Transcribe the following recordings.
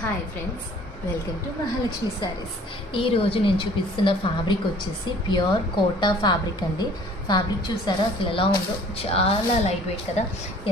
Hi friends, welcome to Mahalakshmi saris. ఈరోజు నేను చూపిస్తున్న ఫ్యాబ్రిక్ వచ్చేసి ప్యూర్ కోటా ఫ్యాబ్రిక్ అండి. ఫ్యాబ్రిక్ చూసారా అసలు ఎలా ఉందో, చాలా లైట్ వెయిట్ కదా,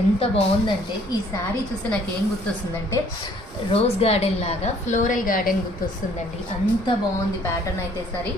ఎంత బాగుందంటే ఈ శారీ చూస్తే నాకు ఏం గుర్తొస్తుందంటే రోజ్ గార్డెన్ లాగా ఫ్లోరల్ గార్డెన్ గుర్తొస్తుందండి. అంత బాగుంది ప్యాటర్న్ అయితే. సరే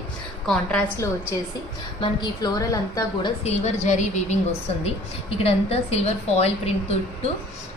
కాంట్రాస్ట్లో వచ్చేసి మనకి ఫ్లోరల్ అంతా కూడా సిల్వర్ జరీ వీవింగ్ వస్తుంది. ఇక్కడంతా సిల్వర్ ఫాయిల్ ప్రింట్ చుట్టూ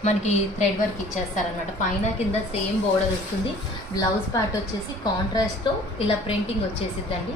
మనకి థ్రెడ్ వర్క్ ఇచ్చేస్తారనమాట. పైన కింద సేమ్ బోర్డర్ వస్తుంది. బ్లౌజ్ పార్ట్ వచ్చేసి కాంట్రాస్ట్తో ఇలా ప్రింటింగ్ వచ్చేసిద్దండి.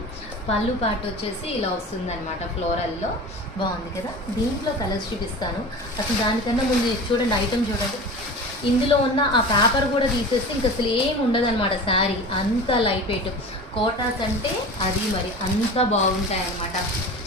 పళ్ళు పార్ట్ వచ్చేసి ఇలా వస్తుంది అనమాట ఫ్లోరల్లో. బాగుంది కదా. దీంట్లో కలర్స్ చూపిస్తాను. అసలు దానికన్నా ముందు చూడండి, ఐటమ్ చూడండి. ఇందులో ఉన్న ఆ పేపర్ కూడా తీసేస్తే ఇంకా అసలు ఏం ఉండదు అనమాట. శారీ అంత లైట్ వెయిట్. కోటాస్ అంటే అది మరి అంత బాగుంటాయి అన్నమాట.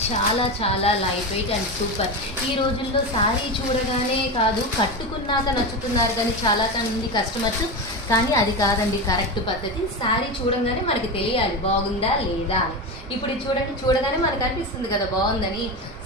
చాలా చాలా లైట్ వెయిట్ అండ్ సూపర్. ఈ రోజుల్లో శారీ చూడగానే కాదు, కట్టుకున్నాక నచ్చుతున్నారు కానీ చాలా మంది కస్టమర్స్. కానీ అది కాదండి కరెక్ట్ పద్ధతి. శారీ చూడగానే మనకి తెలియాలి బాగుందా లేదా అని. ఇప్పుడు ఇది చూడండి, చూడగానే మనకు అనిపిస్తుంది కదా బాగుందని.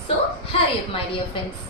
So hurry up my dear friends.